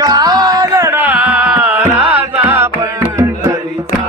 कानडा राजा पंढरीचा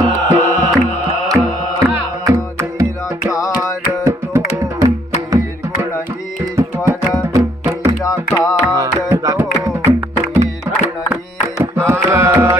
निराकार तो निर्गुण ईश्वर निराकार तो निर्गुण ईश्वर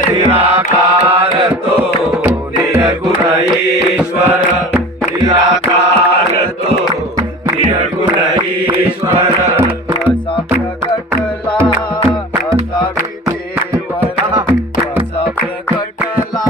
निराकार तो निर्गुण ईश्वर निराकार तो निर्गुण ईश्वर असा प्रगटला असा विठेवर असा प्रगटला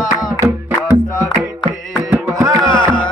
असा विठेवर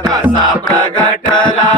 कसा प्रगटला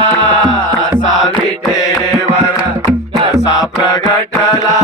असा विठेवर कसा प्रगटला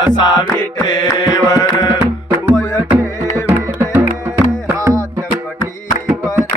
असा विठेवर वय ठेविले हात कटीवर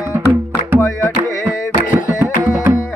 वय ठेविले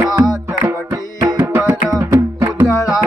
हात कटीवर उजळा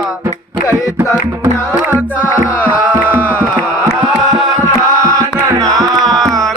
चैतन्याचा कानडा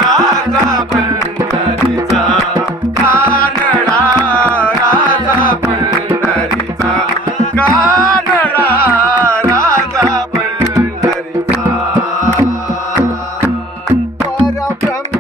राजा पंढरीचा कानडा राजा पंढरीचा कानडा राजा पंढरीचा परब्रह्म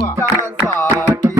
भक्तांसाठी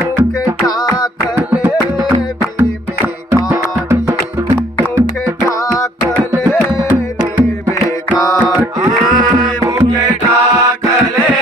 मुख टाकले भीमेकाठी मुख टाकले भीमेकाठी मुखे टाकले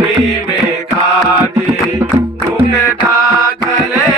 भीमे काठी मुखे टाकले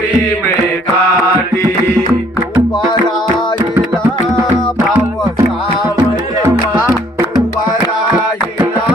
भीमे काठी उभा राहिला भाव सावयवा उभा राहिला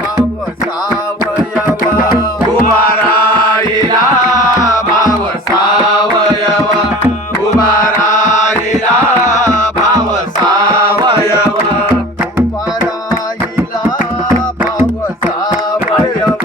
भाव सावयवा उभा राहिला भाव सावयव उभा राहिला भाव सावयव उभा राहिला भाव सावयव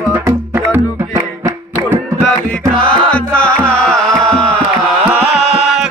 जनुकी कुंडलिकाचा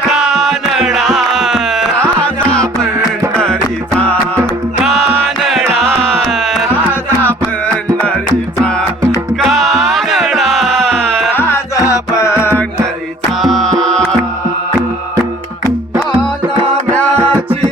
कानडा राजा पंढरीचा कानडा राजा पंढरीचा कानडा राजा पंढरीचा नाम्याची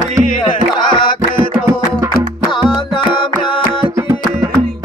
कीर टाकतो नाम्याची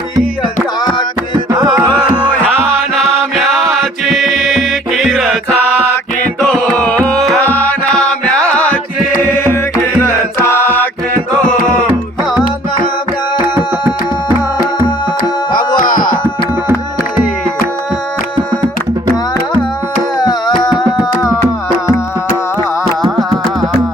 कीर टाकतो ह्या नाम्याची खीर चाकितो ह्या नाम्याची खीर चाकितो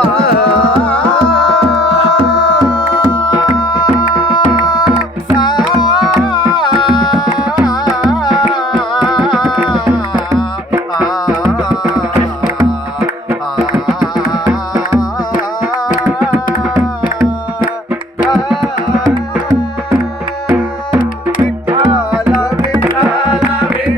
Ah